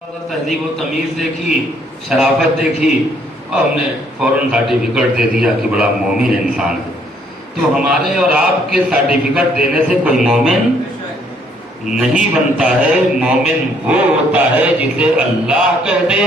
تہذیب و تمیز دیکھی، شرافت دیکھی اور ہم نے فوراً سرٹیفکیٹ دے دیا کہ بڑا مومن انسان ہے۔ تو ہمارے اور آپ کے سرٹیفکیٹ دینے سے کوئی مومن نہیں بنتا ہے۔ مومن وہ ہوتا ہے جسے اللہ کہہ دے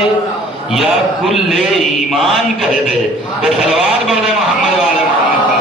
یا کل ایمان کہہ دے۔ صلوات بولے محمد والے محمد کا۔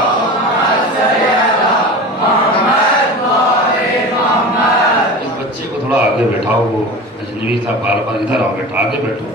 اس بچے کو تھوڑا آگے بیٹھاؤ، وہ اجنبی تھا، بار بار ادھر آؤ، بیٹھا آگے بیٹھو،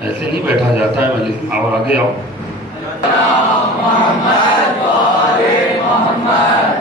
ایسے نہیں بیٹھا جاتا ہے مجلس میں، اور آگے آؤ۔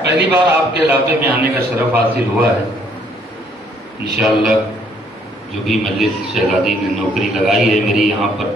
پہلی بار آپ کے علاقے میں آنے کا شرف حاصل ہوا ہے۔ انشاءاللہ جو بھی مجلس شہزادی نے نوکری لگائی ہے میری یہاں پر،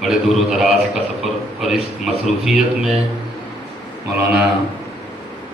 بڑے دور و دراز کا سفر، اور اس مصروفیت میں مولانا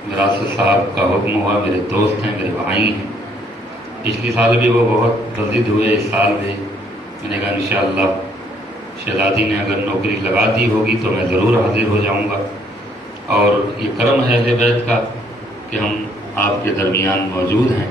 وراثت صاحب کا حکم ہوا، میرے دوست ہیں، میرے بھائی ہیں۔ پچھلی سال بھی وہ بہت رضد ہوئے، اس سال بھی میں نے کہا انشاءاللہ شہزادی نے اگر نوکری لگا دی ہوگی تو میں ضرور حاضر ہو جاؤں گا، اور یہ کرم ہے اہل بیت کا کہ ہم آپ کے درمیان موجود ہیں۔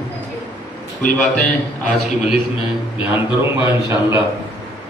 کچھ باتیں آج کی مجلس میں بیان کروں گا انشاءاللہ۔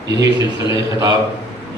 یہی سلسلہ خطاب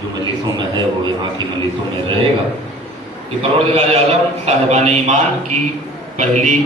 جو مجلسوں میں ہے وہ یہاں کی مجلسوں میں رہے گا۔ کہ پروردگار عالم صاحبان ایمان کی پہلی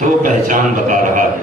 2 پہچان بتا رہا ہے،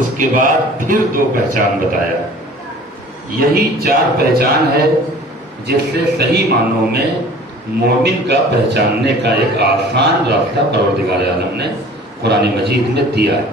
اس کے بعد پھر 2 پہچان بتایا۔ یہی 4 پہچان ہے جس سے صحیح معنوں میں مومن کا پہچاننے کا ایک آسان راستہ پروردگار عالم نے قرآن مجید میں دیا ہے۔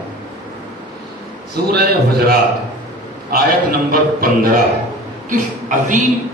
سورہ حجرات آیت نمبر 15 کس عظیم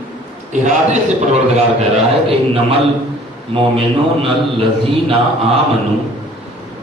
ارادے سے پروردگار کہہ رہا ہے کہ انما المؤمنون الذین آمنوا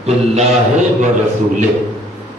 باللہ ورسولہ۔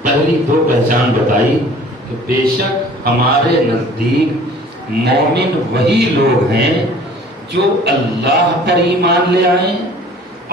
پہلی 2 پہچان بتائی کہ بے شک ہمارے نزدیک مومن وہی لوگ ہیں جو اللہ پر ایمان لے آئیں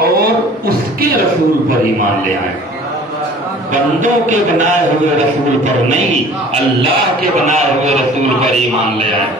اور اس کے رسول پر ایمان لے آئیں۔ بندوں کے بنائے ہوئے رسول پر نہیں، اللہ کے بنائے ہوئے رسول پر ایمان لے آئیں۔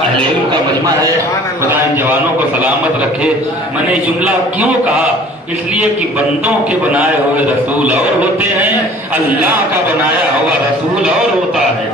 اہل علم کا مجمع ہے، خدا ان جوانوں کو سلامت رکھے۔ میں نے جملہ کیوں کہا؟ اس لیے کہ بندوں کے بنائے ہوئے رسول اور ہوتے ہیں، اللہ کا بنایا ہوا رسول اور ہوتا ہے۔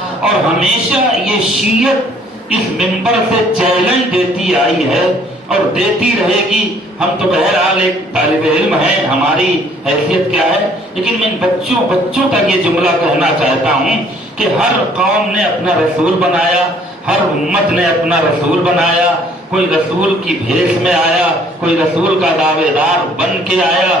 اور ہمیشہ یہ شیعت اس منبر سے چیلنج دیتی آئی ہے اور دیتی رہے گی۔ ہم تو بہرحال ایک طالب علم ہیں، ہماری حیثیت کیا ہے، لیکن میں بچوں تک یہ جملہ کہنا چاہتا ہوں کہ ہر قوم نے اپنا رسول بنایا، ہر امت نے اپنا رسول بنایا۔ کوئی رسول کی بھیس میں آیا، کوئی رسول کا دعوے دار بن کے آیا۔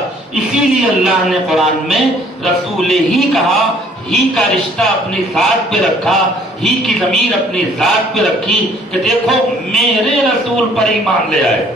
اسی لیے اللہ نے قرآن میں رسول ہی کہا، ہی کا رشتہ اپنی ذات پہ رکھا، ہی کی ضمیر اپنی ذات پہ رکھی کہ دیکھو میرے رسول پر ایمان لے آئے۔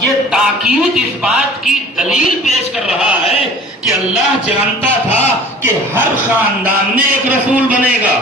یہ تاکید اس بات کی دلیل پیش کر رہا ہے کہ اللہ جانتا تھا کہ ہر خاندان میں ایک رسول بنے گا،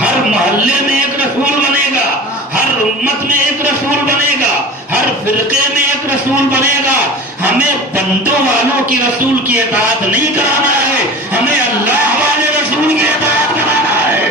ہر محلے میں ایک رسول بنے گا، ہر امت میں ایک رسول بنے گا، ہر فرقے میں ایک رسول بنے گا۔ ہمیں بندوں والوں کی رسول کی اطاعت نہیں کرانا ہے، ہمیں اللہ والے رسول کی اطاعت کرانا ہے۔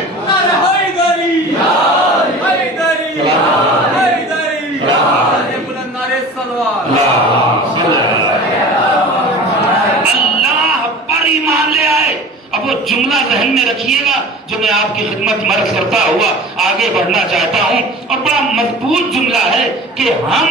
اللہ پر ایمان لے آئے۔ اب وہ جملہ ذہن میں رکھیے گا جو میں آپ کی خدمت میں عرض کرتا ہوا آگے بڑھنا چاہتا ہوں، اور بڑا مضبوط جملہ ہے کہ ہم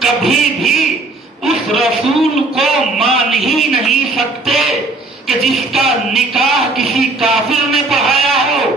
کبھی بھی اس رسول کو مان ہی نہیں سکتے کہ جس کا نکاح کسی کافر نے پڑھایا ہو۔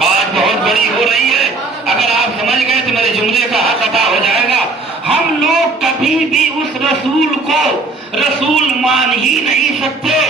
بات بہت بڑی ہو رہی ہے، اگر آپ سمجھ گئے تو میرے جملے کا حق ادا ہو جائے گا۔ ہم لوگ کبھی بھی اس رسول کو رسول مان ہی نہیں سکتے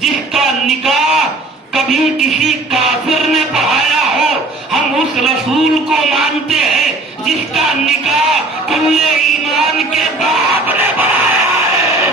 جس کا نکاح کبھی کسی کافر نے پڑھایا ہو۔ ہم اس رسول کو مانتے ہیں جس کا نکاح کل ایمان کے باپ نے پڑھایا ہے۔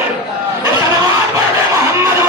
صلوات پڑھے محمد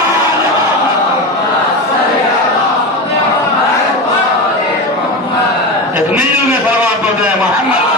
ایک مل میں صلوات پڑھے محمد۔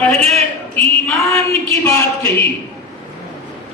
پہلے ایمان کی بات کہی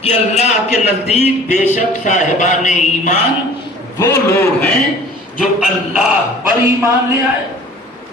کہ اللہ کے نزدیک بے شک صاحبان ایمان وہ لوگ ہیں جو اللہ پر ایمان لے آئے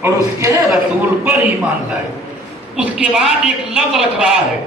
اور اس کے رسول پر ایمان لائے۔ اس کے بعد ایک لفظ رکھ رہا ہے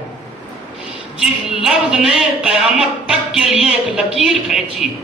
جس لفظ نے قیامت تک کے لیے ایک لکیر کھینچی،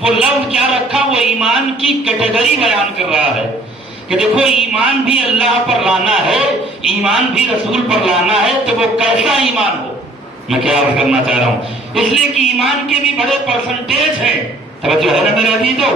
وہ لفظ کیا رکھا؟ وہ ایمان کی کیٹیگری بیان کر رہا ہے کہ دیکھو ایمان بھی اللہ پر لانا ہے، ایمان بھی رسول پر لانا ہے، تو وہ کیسا ایمان ہو؟ میں کیا عرض کرنا چاہ رہا ہوں، اس لیے کہ ایمان کے بھی بڑے پرسنٹیج ہیں، توجہ ہے نا میرے عزیزو،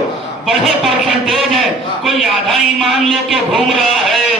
بڑے پرسنٹیج ہیں۔ کوئی آدھا ایمان لے کے گھوم رہا ہے،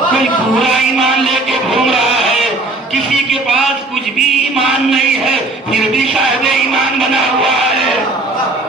کوئی پورا ایمان لے کے گھوم رہا ہے، کسی کے پاس کچھ بھی ایمان نہیں ہے پھر بھی صاحب ایمان بنا ہوا ہے۔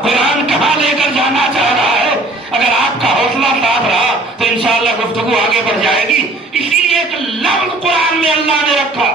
قرآن کہاں لے کر جانا چاہ رہا ہے؟ اگر آپ کا حوصلہ صاف رہا تو انشاءاللہ گفتگو آگے بڑھ جائے گی۔ اسی لیے ایک لفظ قرآن میں اللہ نے رکھا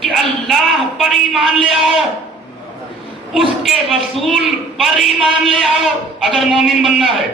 کہ اللہ پر ایمان لے آؤ، اس کے رسول پر ایمان لے آؤ اگر مومن بننا ہے۔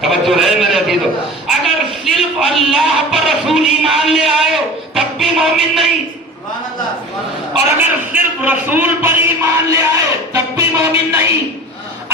توجہ رہے میرے عزیزو، اگر صرف اللہ پر رسول ایمان لے آئے تب بھی مومن نہیں، اور اگر صرف رسول پر ایمان لے آئے تب بھی مومن نہیں۔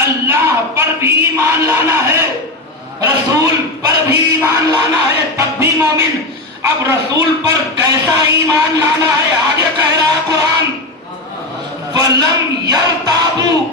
اللہ پر بھی ایمان لانا ہے، رسول پر بھی ایمان لانا ہے تب بھی مومن۔ اب رسول پر کیسا ایمان لانا ہے؟ آگے کہہ رہا قرآن وَلَمْ يَرْتَابُوا،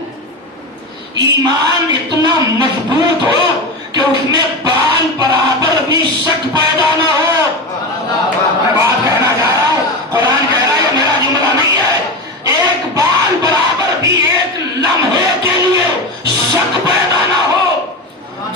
ایمان اتنا مضبوط ہو کہ اس میں بال برابر بھی شک پیدا نہ ہو۔ میں بات کہنا چاہ رہا ہوں، قرآن کہہ رہا ہے، یہ میرا جملہ نہیں ہے، ایک بال برابر بھی ایک لمحے کے لیے شک پیدا نہ ہو۔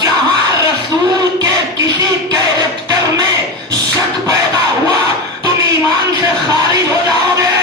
جہاں رسول کے کسی کیریکٹر میں شک پیدا ہوا تم ایمان سے خارج ہو جاؤ گے۔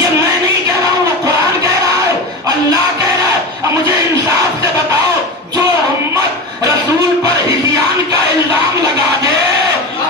یہ میں نہیں کہہ رہا ہوں، وہ قرآن کہہ رہا ہے، اللہ کہہ رہا ہے۔ اب مجھے انصاف سے بتاؤ، جو امت رسول پر ہذیان کا الزام لگا دے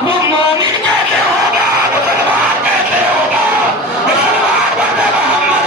وہ مومن کیسے ہوگا؟ مسلمان کیسے ہوگا؟ مسلمان بندے محمد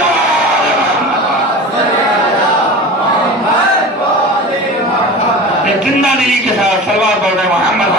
ایک زندہ دلی کے ساتھ سلوات پڑھ رہے محمد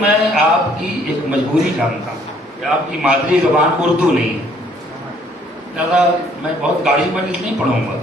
میں آپ کی ایک مجبوری جانتا ہوں کہ آپ کی مادری زبان اردو نہیں ہے، لہذا میں بہت گاڑی مجلس نہیں پڑھوں گا۔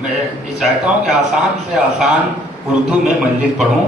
میں یہ چاہتا ہوں کہ آسان سے آسان اردو میں مجلس پڑھوں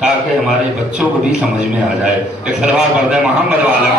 تاکہ ہمارے بچوں کو بھی سمجھ میں آ جائے۔ ایک سلوات پڑھ دیں محمد والا۔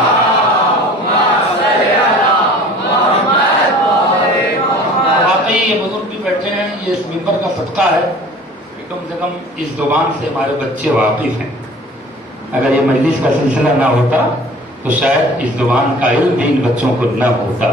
واقعی یہ بزرگ بھی بیٹھے ہیں، یہ اس ممبر کا صدقہ ہے کہ کم سے کم اس زبان سے ہمارے بچے واقف ہیں۔ اگر یہ مجلس کا سلسلہ نہ ہوتا تو شاید اس زبان کا علم بھی ان بچوں کو نہ ہوتا۔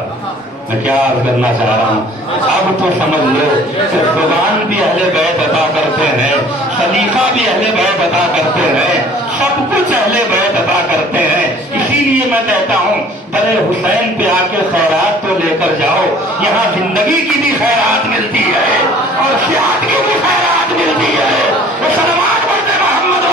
میں کیا عرض کرنا چاہ رہا ہوں، اب تو سمجھ لو کہ زبان بھی اہل بیت عطا کرتے ہیں، سلیقہ بھی اہل بیت عطا کرتے ہیں، سب کچھ اہل بیت عطا کرتے ہیں۔ اسی لیے میں کہتا ہوں در حسین پہ آ کے خیرات تو لے کر جاؤ، یہاں زندگی کی بھی خیرات ملتی ہے اور صحت کی بھی خیرات ملتی ہے۔ مسلمان بنتے محمد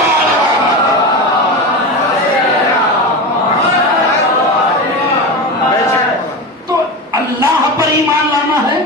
تو اللہ پر ایمان لانا ہے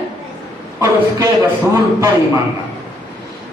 اور اس کے رسول پر ایمان لانا،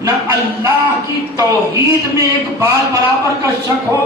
نہ اللہ کی توحید میں ایک بال برابر کا شک ہو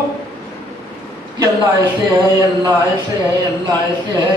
کہ اللہ ایسے ہے، اللہ ایسے ہے، اللہ ایسے ہے،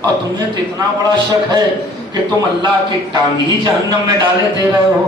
اور تمہیں تو اتنا بڑا شک ہے کہ تم اللہ کی ٹانگ ہی جہنم میں ڈالے دے رہے ہو۔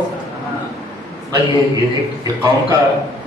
بھائی یہ ایک قوم کا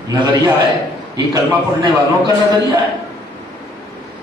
نظریہ ہے، یہ کلمہ پڑھنے والوں کا نظریہ ہے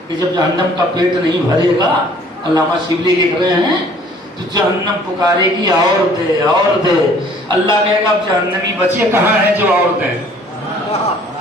کہ جب جہنم کا پیٹ نہیں بھرے گا، علامہ شبلی لکھ رہے ہیں، تو جہنم پکارے گی اور دے اور دے۔ اللہ کہے گا اب جہنمی بچے کہاں ہیں جو اور دیں؟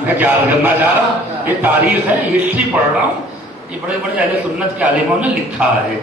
میں کیا کرنا چاہ رہا ہوں، یہ تاریخ ہے، ہسٹری پڑھ رہا ہوں، یہ بڑے بڑے اہل سنت کے عالموں نے لکھا ہے،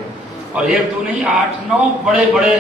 اور ایک دو نہیں 8-9 بڑے بڑے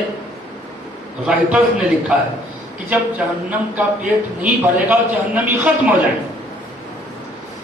رائٹرز نے لکھا ہے کہ جب جہنم کا پیٹ نہیں بھرے گا جہنمی ختم ہو جائیں گے،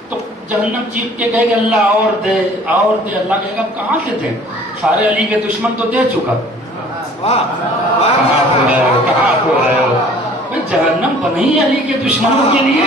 تو جہنم چیخ کے کہے گا اللہ اور دے اور دے۔ اللہ کہے گا کہاں سے دیں؟ سارے علی کے دشمن تو دے چکا، کہاں ہو رہے ہو؟ جہنم بنی علی کے دشمنوں کے لیے،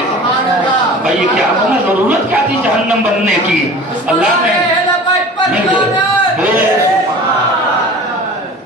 بھائی یہ کیا بنا، ضرورت کیا تھی جہنم بننے کی؟ اللہ نے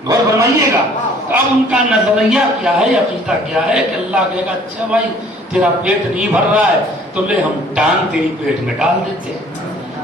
غور فرمائیے گا۔ اب ان کا نظریہ کیا ہے، عقیدہ کیا ہے کہ اللہ کہے گا اچھا بھائی تیرا پیٹ نہیں بھر رہا ہے تو لے ہم ٹانگ تیری پیٹ میں ڈال دیتے ہیں۔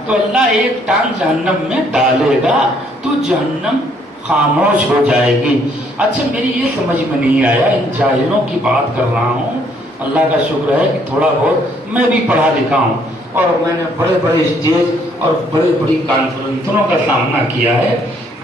تو اللہ ایک ٹانگ جہنم میں ڈالے گا تو جہنم خاموش ہو جائے گی۔ اچھا میری یہ سمجھ میں نہیں آیا، ان جاہلوں کی بات کر رہا ہوں اللہ کا شکر ہے کہ تھوڑا بہت میں بھی پڑھا لکھا ہوں اور میں نے بڑے بڑے اسٹیج اور بڑی بڑی کانفرنسوں کا سامنا کیا ہے،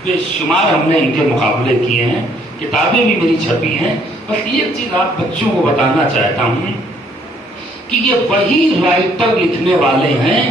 بے شمار ہم نے ان کے مقابلے کیے ہیں، کتابیں بھی میری چھپی ہیں۔ بس ایک چیز آپ بچوں کو بتانا چاہتا ہوں کہ یہ وہی رائٹر لکھنے والے ہیں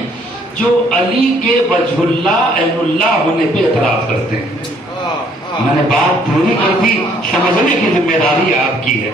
جو علی کے وجہ اللہ عین اللہ ہونے پہ اعتراض کرتے ہیں۔ میں نے بات پوری کر دی، سمجھنے کی ذمہ داری آپ کی ہے۔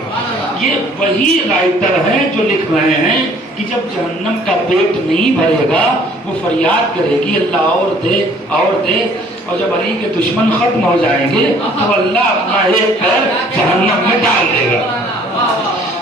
یہ وہی رائٹر ہیں جو لکھ رہے ہیں کہ جب جہنم کا پیٹ نہیں بھرے گا وہ فریاد کرے گی اللہ اور دے اور دے، اور جب علی کے دشمن ختم ہو جائیں گے تو اللہ اپنا ایک پیر جہنم میں ڈال دے گا۔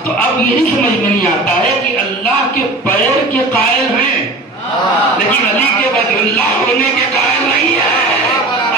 تو اب یہی سمجھ میں نہیں آتا ہے کہ اللہ کے پیر کے قائل ہیں لیکن علی کے وجہ اللہ ہونے کے قائل نہیں ہے،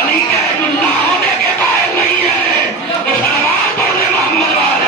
علی کے وجہ اللہ ہونے کے قائل نہیں ہے۔ تو سلوات پڑھنے محمد والے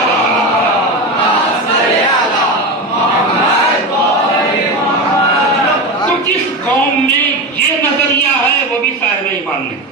تو جس قوم میں یہ نظریہ ہے وہ بھی صاحب ایمان نہیں،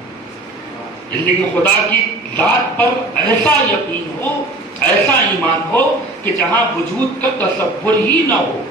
اس لیے کہ خدا کی ذات پر ایسا یقین ہو، ایسا ایمان ہو کہ جہاں وجود کا تصور ہی نہ ہو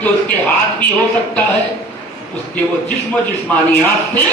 کہ اس کے ہاتھ بھی ہو سکتا ہے، اس کے وہ جسم و جسمانیات سے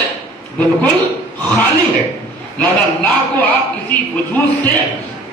بالکل خالی ہے، لہذا اللہ کو آپ کسی وجود سے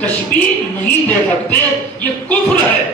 تشبیہ نہیں دے سکتے، یہ کفر ہے۔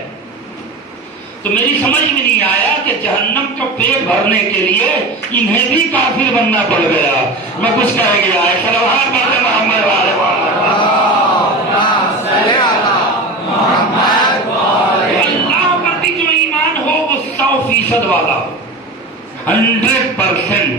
تو میری سمجھ میں نہیں آیا کہ جہنم کا پیٹ بھرنے کے لیے انہیں بھی کافر بننا پڑ گیا۔ میں کچھ کہہ گیا ہے، صلوات پڑھے محمد والے اللہ پر بھی جو ایمان ہو وہ 100% والا ہو، 100%،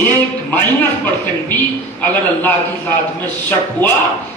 ایک -% بھی اگر اللہ کی ذات میں شک ہوا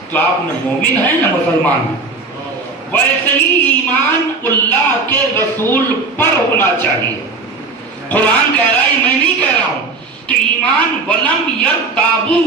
تو آپ نہ مومن ہیں نہ مسلمان ہیں۔ ویسے ہی ایمان اللہ کے رسول پر ہونا چاہیے۔ قرآن کہہ رہا ہے، میں نہیں کہہ رہا ہوں کہ ایمان ولم یرتابو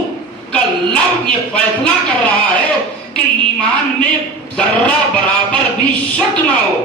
کا لفظ یہ فیصلہ کر رہا ہے کہ ایمان میں ذرہ برابر بھی شک نہ ہو۔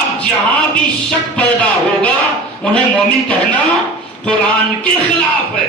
اب جہاں بھی شک پیدا ہوگا انہیں مومن کہنا قرآن کے خلاف ہے۔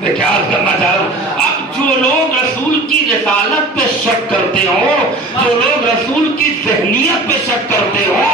میں کیا عرض کرنا چاہ رہا ہوں، اب جو لوگ رسول کی رسالت پہ شک کرتے ہو، جو لوگ رسول کی ذہنیت پہ شک کرتے ہو،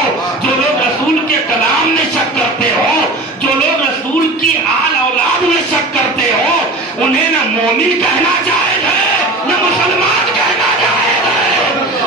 جو لوگ رسول کے کلام میں شک کرتے ہو، جو لوگ رسول کی آل اولاد میں شک کرتے ہو، انہیں نہ مومن کہنا جائز ہے نہ مسلمان کہنا جائز ہے۔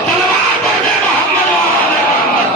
تلوار پڑھے محمد والے محمد۔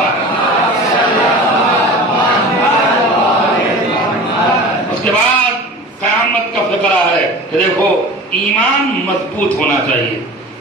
اس کے بعد قیامت کا فقرہ ہے کہ دیکھو ایمان مضبوط ہونا چاہیے،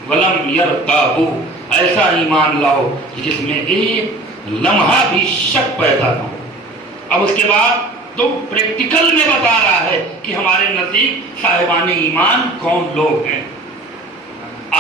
ولم یرتابو، ایسا ایمان لاؤ جس میں ایک لمحہ بھی شک پیدا نہ ہو۔ اب اس کے بعد تو پریکٹیکل میں بتا رہا ہے کہ ہمارے نزدیک صاحبان ایمان کون لوگ ہیں۔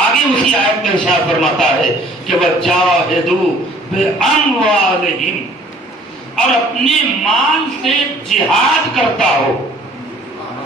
آگے اسی آیت میں ارشاد فرماتا ہے کہ وَجَاهِدُوا بِأَمْوَالِهِمْ، اور اپنے مال سے جہاد کرتا ہو۔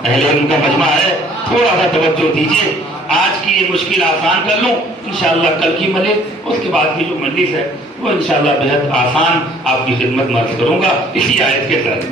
اہل علم کا مجمع ہے، تھوڑا سا توجہ دیجئے، آج کی یہ مشکل آسان کر لوں، انشاءاللہ کل کی مجلس، اس کے بعد کی جو مجلس ہے وہ انشاءاللہ بہت آسان آپ کی خدمت میں عرض کروں گا اسی آیت کے تحت۔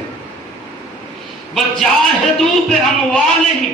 وَجَاهِدُوا بِأَمْوَالِهِمْ،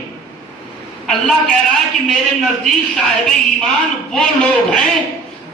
اللہ کہہ رہا ہے کہ میرے نزدیک صاحب ایمان وہ لوگ ہیں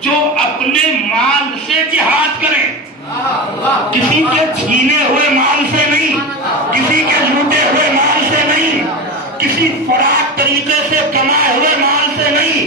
جو اپنے مال سے جہاد کریں، کسی کے چھینے ہوئے مال سے نہیں، کسی کے لوٹے ہوئے مال سے نہیں، کسی فراق طریقے سے کمائے ہوئے مال سے نہیں،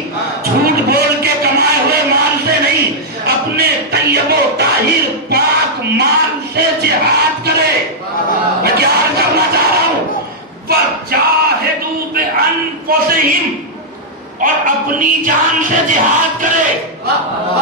جھوٹ بول کے کمائے ہوئے مال سے نہیں، اپنے طیب و طاہر پاک مال سے جہاد کرے۔ میں کیا عرض کرنا چاہ رہا ہوں، وَجَاهِدُوا بِأَنفُسِهِمْ، اور اپنی جان سے جہاد کرے۔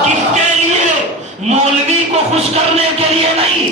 کس کے لیے؟ مولوی کو خوش کرنے کے لیے نہیں،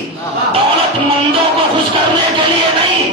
دولت مندوں کو خوش کرنے کے لیے نہیں،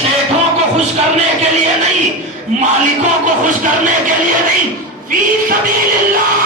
شیخوں کو خوش کرنے کے لیے نہیں، مالکوں کو خوش کرنے کے لیے نہیں، فی سبیل اللہ،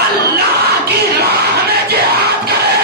اللہ کی راہ میں جہاد کرے،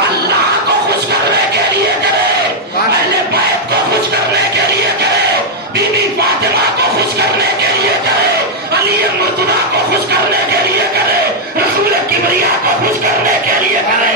اللہ کو خوش کرنے کے لیے کرے، اہل بیت کو خوش کرنے کے لیے کرے، بی بی فاطمہ کو خوش کرنے کے لیے کرے، علی مرتضیٰ کو خوش کرنے کے لیے کرے، رسول کبریا کو خوش کرنے کے لیے کرے۔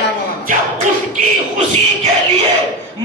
جب اس کی خوشی کے لیے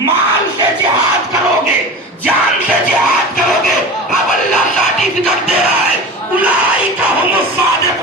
مال سے جہاد کرو گے، جان سے جہاد کرو گے، اب اللہ سرٹیفکیٹ دے رہا ہے، اولئک هم الصادقون۔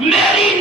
میری